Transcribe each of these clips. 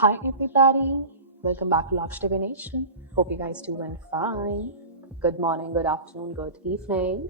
Hi everybody, welcome back to Laksh Divination. Hope you guys doing fine. Good morning, good afternoon, good evening.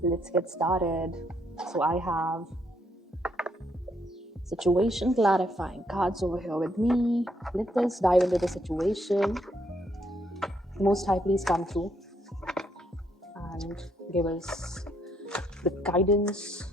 Let's get started. So I have situation clarifying cards over here with me. Let's dive into the situation. Most High, please come through and give us the guidance,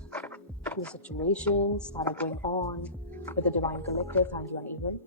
the situations that are going on with the Divine Collective and you and Even,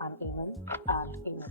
and Even, and Even.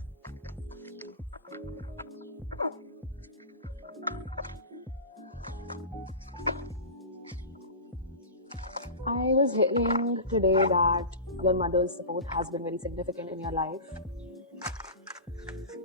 I was hearing today that your mother's support has been very significant in your life,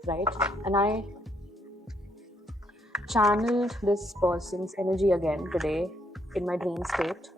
right? And I channeled this person's energy again today in my dream state.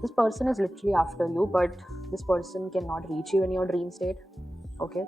This person is literally after you, but this person cannot reach you in your dream state, okay?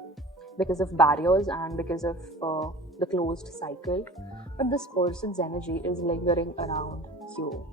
Because of barriers and because of the closed cycle. But this person's energy is lingering around you,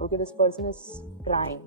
okay? This person is trying.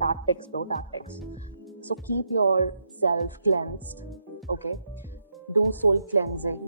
Tactics, bro, tactics. So keep yourself cleansed, okay? Do soul cleansing,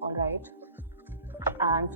all right? And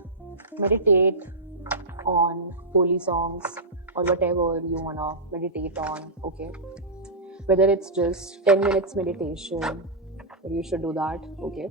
meditate on holy songs or whatever you wanna meditate on, okay? Whether it's just 10 minutes meditation, you should do that, okay?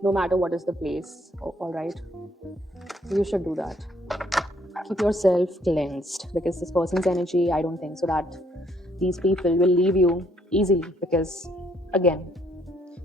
No matter what is the place, all right? You should do that. Keep yourself cleansed because this person's energy, I don't think so that these people will leave you easily because, again,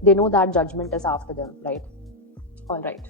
they know that judgment is after them, right? All right.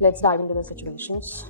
Let's dive into the situations.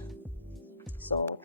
So,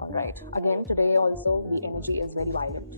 all right. Again, today also the energy is very violent.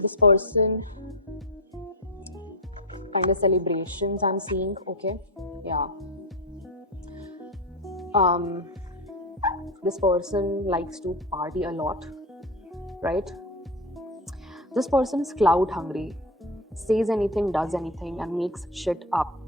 This person kind of celebrations I'm seeing, okay? Yeah. This person likes to party a lot, right? This person is clout hungry, says anything, does anything, and makes shit up.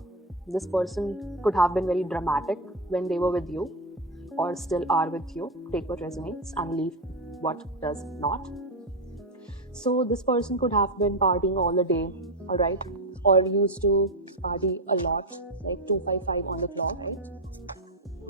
This person could have been very dramatic when they were with you, or still are with you. Take what resonates and leave what does not. So this person could have been partying all the day, all right? Or used to party a lot, like 255 on the clock, right?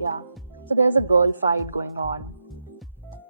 Yeah. So there's a girl fight going on.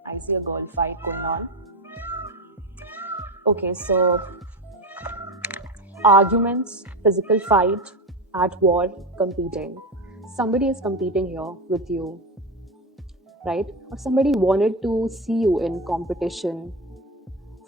I see a girl fight going on. Okay, so arguments, physical fight, at war, competing. Somebody is competing here with you, right? Or somebody wanted to see you in competition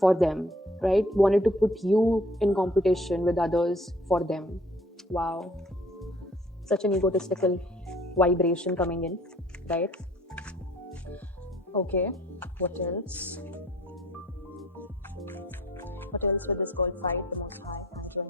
for them, right? Wanted to put you in competition with others for them. Wow. Such an egotistical vibration coming in, right? Okay, what else? What else with this girl fight, the Most High, and Joan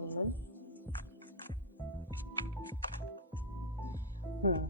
Even?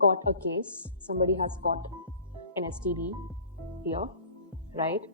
Got a case. Somebody has got an STD here, right?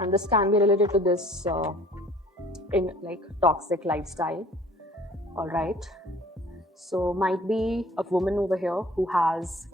And this can be related to this in like toxic lifestyle, all right? So might be a woman over here who has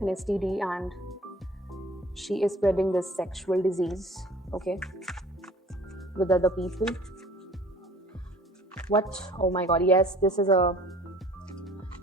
an STD and she is spreading this sexual disease, okay, with other people. What? Oh my god, yes, this is a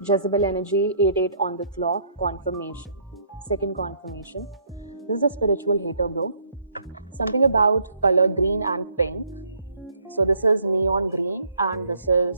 Jezebel energy, 8-8 on the clock, confirmation. Second confirmation. This is a spiritual hater, bro. Something about color green and pink. So this is neon green and this is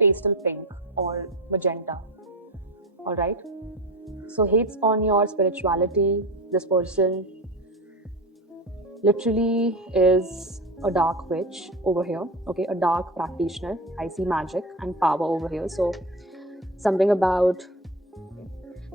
pastel pink or magenta. All right. So hates on your spirituality. This person literally is a dark witch over here. Okay, a dark practitioner. I see magic and power over here. So something about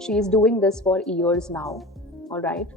she is doing this for years now. All right.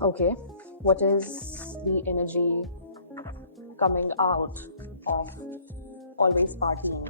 Okay, what is the energy coming out of always partying?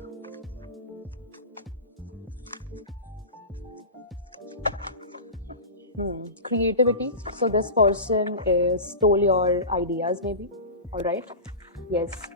Creativity. So this person stole your ideas, maybe. All right. Yes.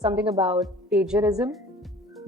Something about plagiarism,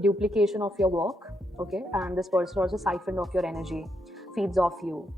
duplication of your work. Okay, and this person also siphoned off your energy, feeds off you.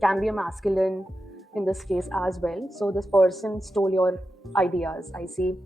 Can be a masculine, in this case as well. So this person stole your ideas, I see.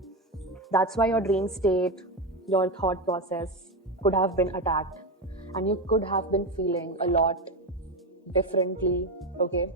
That's why your dream state, your thought process could have been attacked, and you could have been feeling a lot differently. Okay,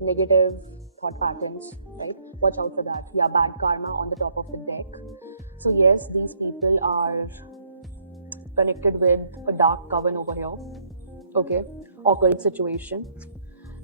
negative thought patterns, right? Watch out for that. Yeah, bad karma on the top of the deck. So yes, these people are connected with a dark coven over here. Okay, occult situation.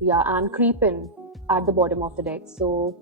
Yeah, and creeping at the bottom of the deck. So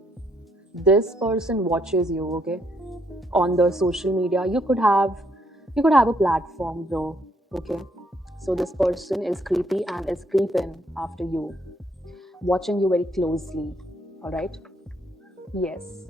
this person watches you, okay, on the social media. You could have a platform, bro. Okay, so this person is creepy and is creeping after you, watching you very closely. All right. Yes,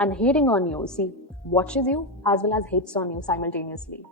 and hating on you. See, watches you as well as hates on you simultaneously.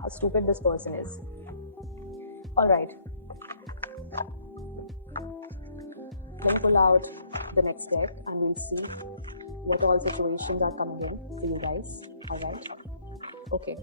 How stupid this person is. All right, let me pull out the next deck and we'll see what all situations are coming in for you guys. All right. Okay.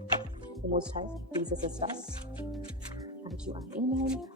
The Most High, please assist us. Thank you and amen.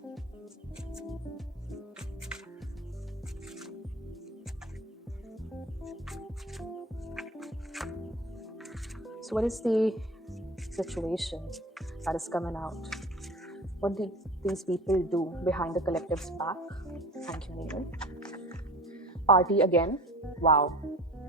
So, what is the situation that is coming out? What did these people do behind the collective's back? Thank you, Neil. Party again. Wow.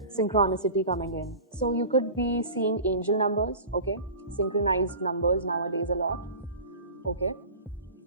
Synchronicity coming in. So you could be seeing angel numbers, okay? Synchronized numbers nowadays a lot, okay?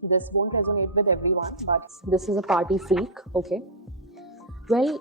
This won't resonate with everyone, but this is a party freak, okay? Well,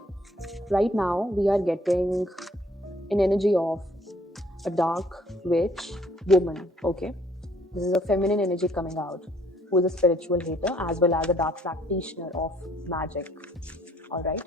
right now we are getting an energy of a dark witch woman, okay? This is a feminine energy coming out, who is a spiritual hater as well as a dark practitioner of magic, all right?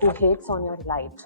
Who hates on your light.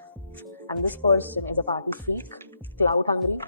And this person is a party freak, clout hungry,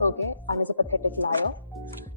okay, and is a pathetic liar.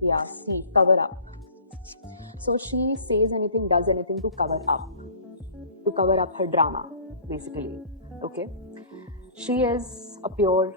Yeah, see, cover up. So she says anything, does anything to cover up her drama, basically, okay. She is a pure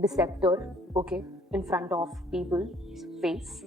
deceptor, okay, in front of people's face,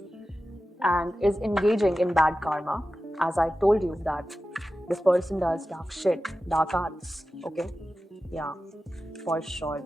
and is engaging in bad karma. As I told you that this person does dark shit, dark arts, okay. Yeah, for sure.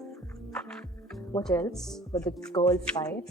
What else with the girl fight?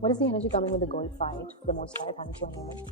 What is the energy coming with the girl fight? The Most High, thank you, Anil.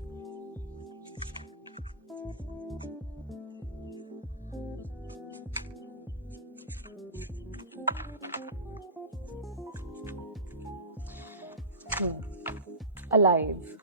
Alive.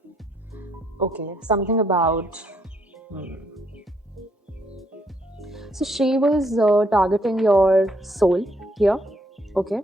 Okay, something about. So she was targeting your soul here, okay?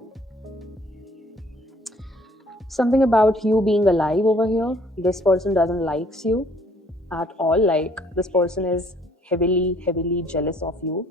Something about you being alive over here. This person doesn't likes you at all. Like, this person is heavily jealous of you.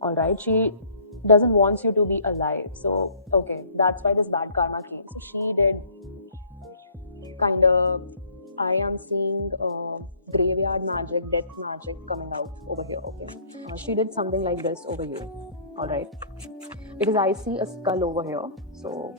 All right, she doesn't want you to be alive. So, okay, that's why this bad karma came. So she did kind of, I am seeing graveyard magic, death magic coming out over here, okay? She did something like this over you, all right? Because I see a skull over here. So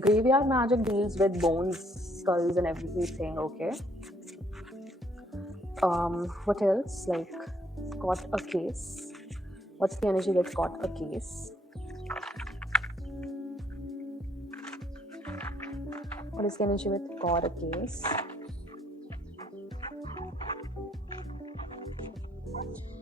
graveyard magic deals with bones, skulls and everything, okay? What else? Like, caught a case. What's the energy with caught a case? What is the energy with caught a case?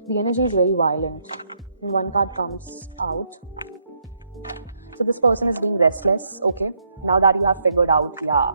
The energy is very violent. And one card comes out. So this person is being restless, okay? Now that you have figured out, yeah,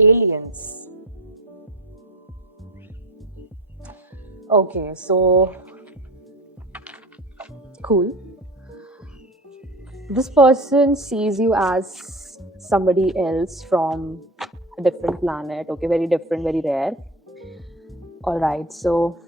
aliens. Okay, so cool. This person sees you as somebody else from a different planet, okay? Very different, very rare. All right, so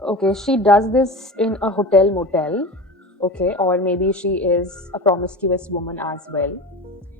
okay, she does this in a hotel motel, okay, or maybe she is a promiscuous woman as well,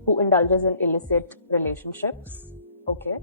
who indulges in illicit relationships, okay.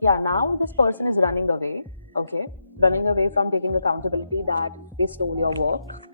Yeah, now this person is running away, okay, running away from taking accountability that they stole your work,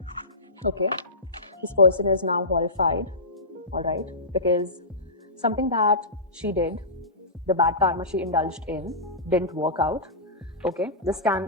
okay. This person is now horrified, all right, because something that she did the bad karma she indulged in didn't work out. Okay,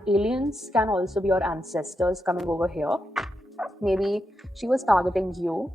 aliens can also be your ancestors coming over here. Maybe she was targeting you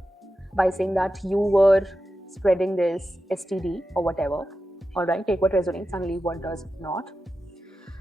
by saying that you were spreading this STD or whatever. All right, take what resonates and leave what does not.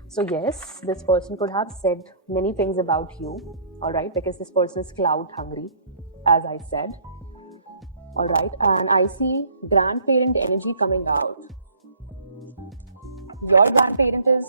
So yes, this person could have said many things about you, all right, because this person is cloud hungry, as I said. All right, and I see grandparent energy coming out. Your grandparent is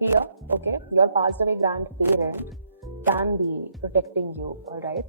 here, okay? Your passed away grandparent can be protecting you, all right?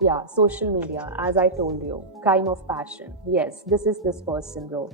Yeah, social media, as I told you, crime of passion. Yes, this is this person, bro.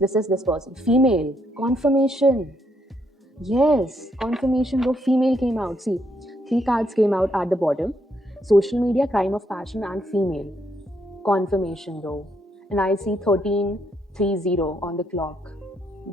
This is this person. Female, confirmation. Yes, confirmation, bro. Female came out. See, 3 cards came out at the bottom. Social media, crime of passion, and female. Confirmation, bro. And I see 13:30 on the clock.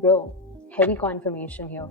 Bro, heavy confirmation here.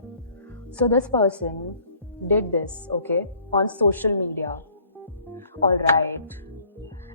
So this person did this, okay, on social media. All right.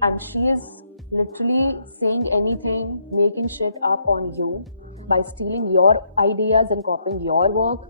And she is literally saying anything, making shit up on you by stealing your ideas and copying your work,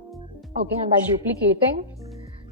okay, and by duplicating.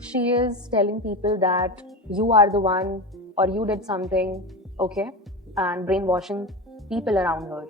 She is telling people that you are the one or you did something, okay, and brainwashing people around her,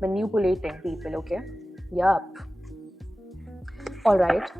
manipulating people, okay. Yup. All right,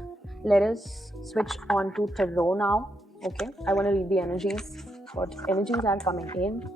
let us switch on to tarot now. Okay, I want to read the energies, what energies are coming in.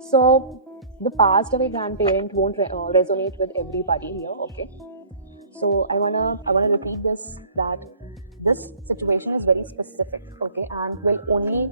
So the passed away grandparent won't resonate with everybody here, okay. So I wanna repeat this, that this situation is very specific, okay, and will only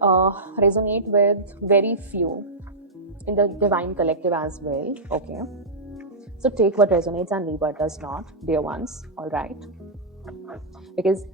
resonate with very few in the divine collective as well, okay. So take what resonates and leave what does not, dear ones, all right? Because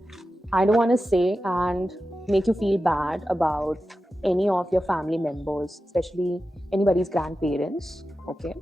I don't want to say and make you feel bad about any of your family members, especially anybody's grandparents, okay?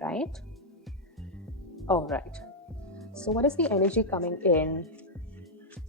Right? All right. So what is the energy coming in?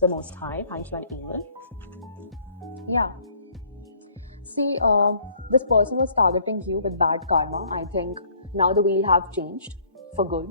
The Most High, thank you, and evil. Yeah. See, this person was targeting you with bad karma. I think now the wheel have changed for good,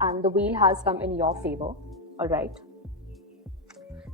and the wheel has come in your favor, all right?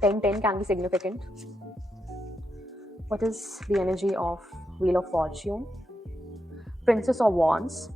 10-10 can be significant. What is the energy of Wheel of Fortune? Princess of Wands.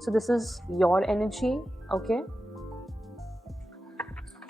So this is your energy, okay?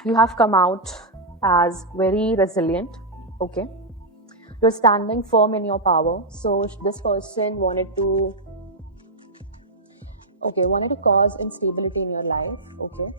You have come out as very resilient, okay? You're standing firm in your power. So this person wanted to cause instability in your life, okay?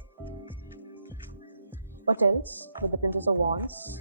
What else with the Princess of Wands?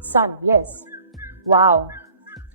Sun, yes. Wow.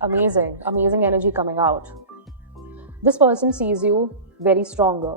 Amazing energy coming out. This person sees you very stronger.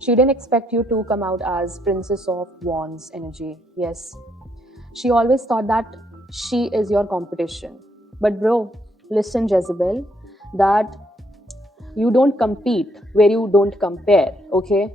She didn't expect you to come out as Princess of Wands energy. Yes. She always thought that she is your competition. But bro, listen, Jezebel, that you don't compete where you don't compare, okay?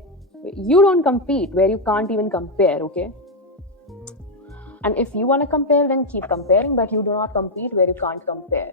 You don't compete where you can't even compare, okay? And if you want to compare, then keep comparing, but you do not compete where you can't compare.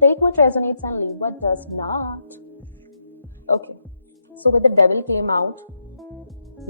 Take what resonates and leave what does not. Okay. So when the Devil came out,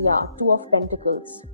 yeah, 2 of Pentacles.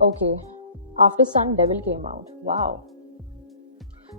Okay. After Sun, Devil came out. Wow.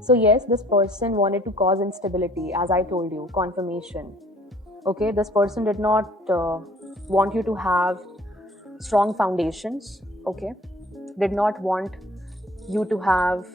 So yes, this person wanted to cause instability, as I told you, confirmation. Okay, this person did not want you to have strong foundations, okay? Did not want you to have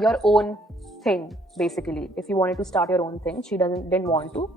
your own thing, basically. If you wanted to start your own thing, she didn't want to.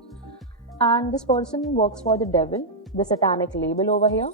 And this person works for the devil, the satanic label over here,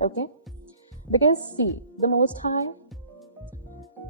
okay? Because see, the Most High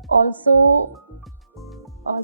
also,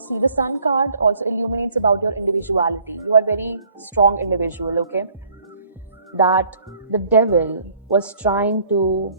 see, the Sun card also illuminates about your individuality. You are a very strong individual, okay? That the devil was trying to,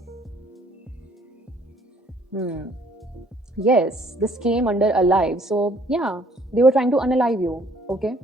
yes, this came under alive. So yeah, they were trying to unalive you, okay?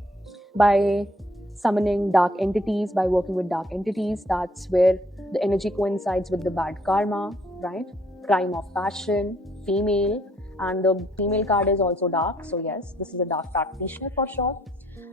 By summoning dark entities, by working with dark entities. That's where the energy coincides with the bad karma, right? Crime of passion, female, and the female card is also dark. So yes, this is a dark practitioner for sure.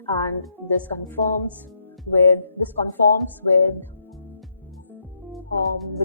and this conforms with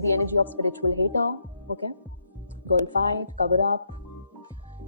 the energy of spiritual hater. Okay, girl fight, cover up,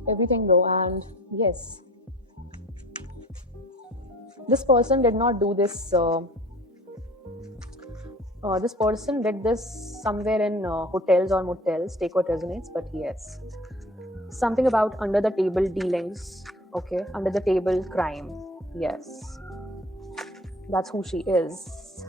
everything, bro. And yes, this person did not do this. This person did this somewhere in hotels or motels. Take what resonates, but yes, something about under the table dealings. Okay, under the table crime. Yes, that's who she is.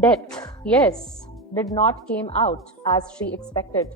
Death, yes, did not came out as she expected.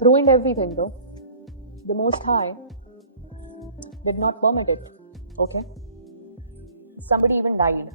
Ruined everything though. The Most High did not permit it. Okay, somebody even died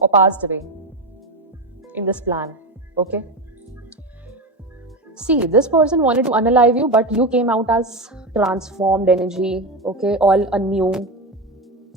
or passed away in this plan. Okay, see, this person wanted to unalive you, but you came out as transformed energy. Okay, all anew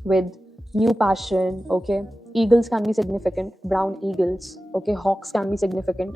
with new passion. Okay, eagles can be significant, brown eagles. Okay, hawks can be significant.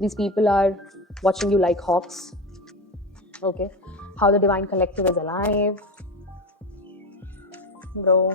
These people are watching you like hawks. Okay, how the divine collective is alive, bro,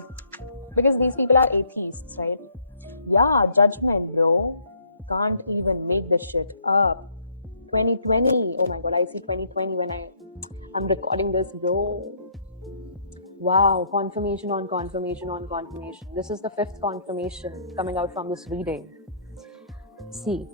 because these people are atheists, right? Yeah, judgment, bro. Can't even make this shit up. 2020, oh my god, I see 2020 when I'm recording this, bro. Wow, confirmation on confirmation on confirmation. This is the 5th confirmation coming out from this reading. See,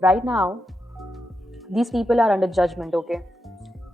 right now, these people are under judgment, okay?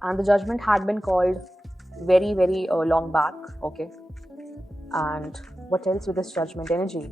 And the judgment had been called very, very long back, okay? And what else with this judgment energy?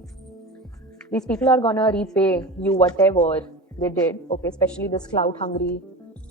These people are gonna repay you whatever they did, okay? Especially this clout-hungry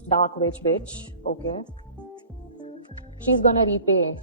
dark witch bitch, okay? She's gonna repay.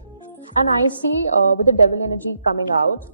And I see with the devil energy coming out,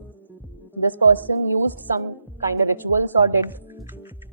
this person used some kind of rituals or did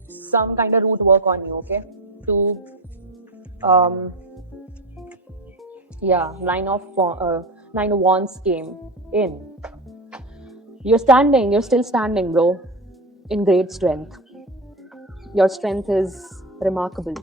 some kind of root work on you, okay? To, Nine of Wands came in. You're still standing, bro, in great strength. Your strength is remarkable.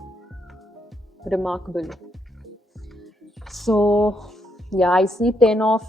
So, yeah, I see 10 of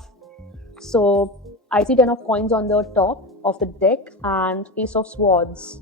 coins on the top of the deck and Ace of Swords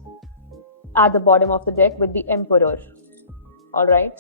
at the bottom of the deck with the Emperor. All right.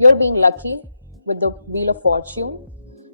You're being lucky with the Wheel of Fortune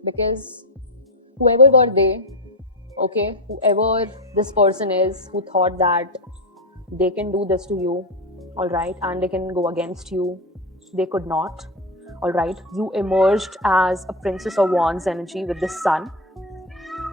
because whoever were they, okay, whoever this person is who thought that they can do this to you, all right, and they can go against you, they could not, all right. You emerged as a Princess of Wands energy with the Sun.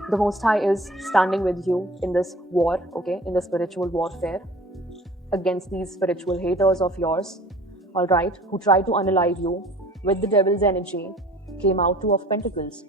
The Most High is standing with you in this war, okay, in the spiritual warfare against these spiritual haters of yours, all right, who try to unalive you with the Devil's energy. Came out 2 of Pentacles.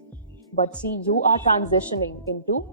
But see, you are transitioning into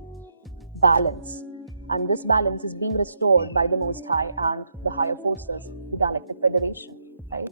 balance. And this balance is being restored by the Most High and the higher forces, the Galactic Federation, right?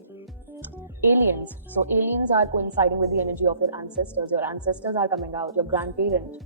Aliens. So aliens are coinciding with the energy of your ancestors. Your ancestors are coming out, your grandparents,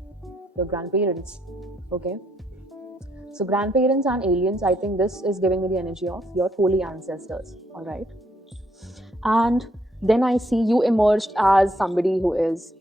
okay? So grandparents and aliens, I think this is giving me the energy of your holy ancestors, all right? And then I see you emerged as somebody who is,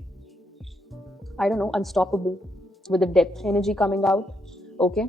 I don't know, unstoppable with the death energy coming out, okay?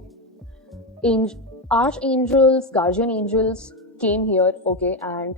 Archangels, guardian angels came here, okay? And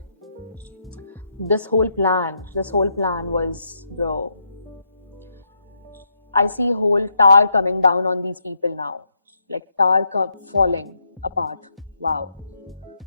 this whole plan was, bro, I see whole tower coming down on these people now, like tower falling apart. Wow,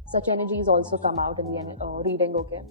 such energies also come out in the reading, okay?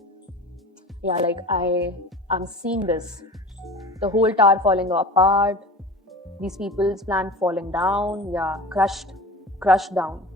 Yeah, like I'm seeing this, the whole tower falling apart, these people's plan falling down, yeah, crushed down.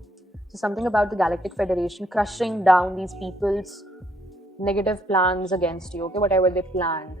So something about the Galactic Federation crushing down these people's negative plans against you, okay, whatever they planned.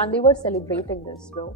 And they were celebrating this, bro.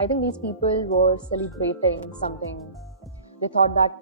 I think these people were celebrating something. They thought that,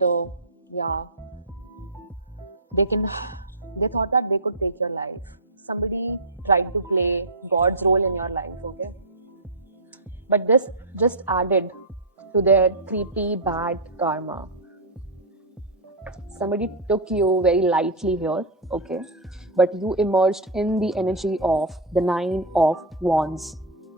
they thought that they could take your life. Somebody tried to play God's role in your life, okay? But this just added to their creepy, bad karma. Somebody took you very lightly here, okay? But you emerged in the energy of the Nine of Wands.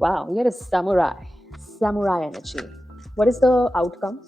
Wow, you're a samurai. Samurai energy. What is the outcome?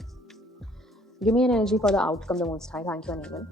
Give me an energy for the outcome, the Most High. Thank you, Anil.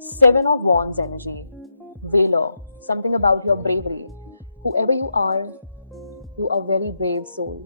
Seven of Wands energy. Veiler. Something about your bravery. Whoever you are a very brave soul.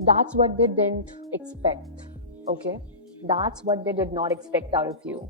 That's what they didn't expect, okay? That's what they did not expect out of you.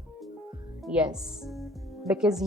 Yes. Because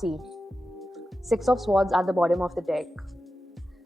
see, Six of Swords at the bottom of the deck.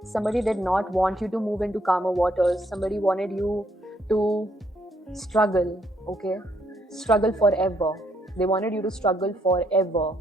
Somebody did not want you to move into calmer waters. Somebody wanted you to struggle, okay? Struggle forever. They wanted you to struggle forever.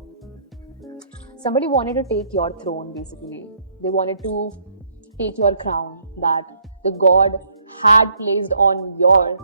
Somebody wanted to take your throne, basically. They wanted to take your crown that the God had placed on your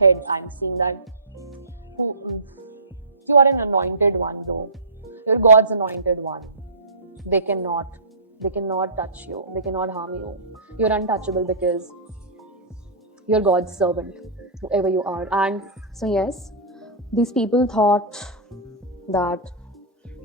head. I'm seeing that. You are an anointed one, though. You're God's anointed one. They cannot touch you. They cannot harm you. You're untouchable because you're God's servant, whoever you are. And so, yes, these people thought that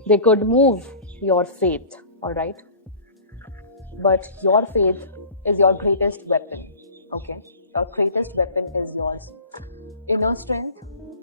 they could move your faith, all right? But your faith is your greatest weapon, okay? Your greatest weapon is yours inner strength,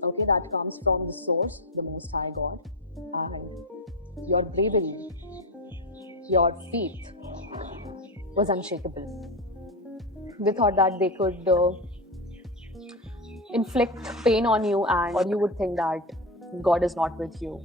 okay? That comes from the source, the Most High God. And your bravery, your faith was unshakable. They thought that they could inflict pain on you, and or you would think that God is not with you,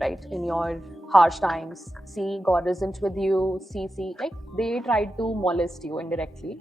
right? In your harsh times, see, God isn't with you. See, like they tried to molest you indirectly,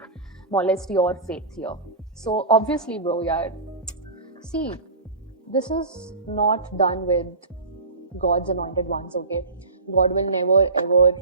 molest your faith here. So obviously, bro, yeah. See, this is not done with God's anointed ones, okay? God will never ever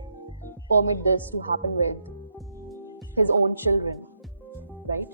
permit this to happen with his own children, right?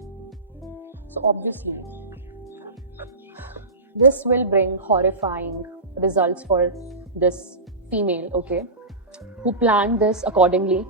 So obviously, this will bring horrifying results for this female, okay, who planned this accordingly,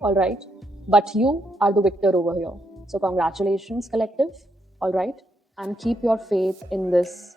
all right? But you are the victor over here. So congratulations, collective, all right? And keep your faith in this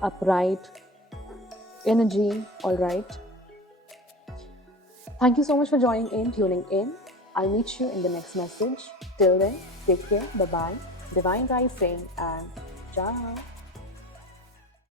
upright energy, all right? Thank you so much for tuning in. I'll meet you in the next message. Till then, take care, bye-bye. Divine Rising and ciao.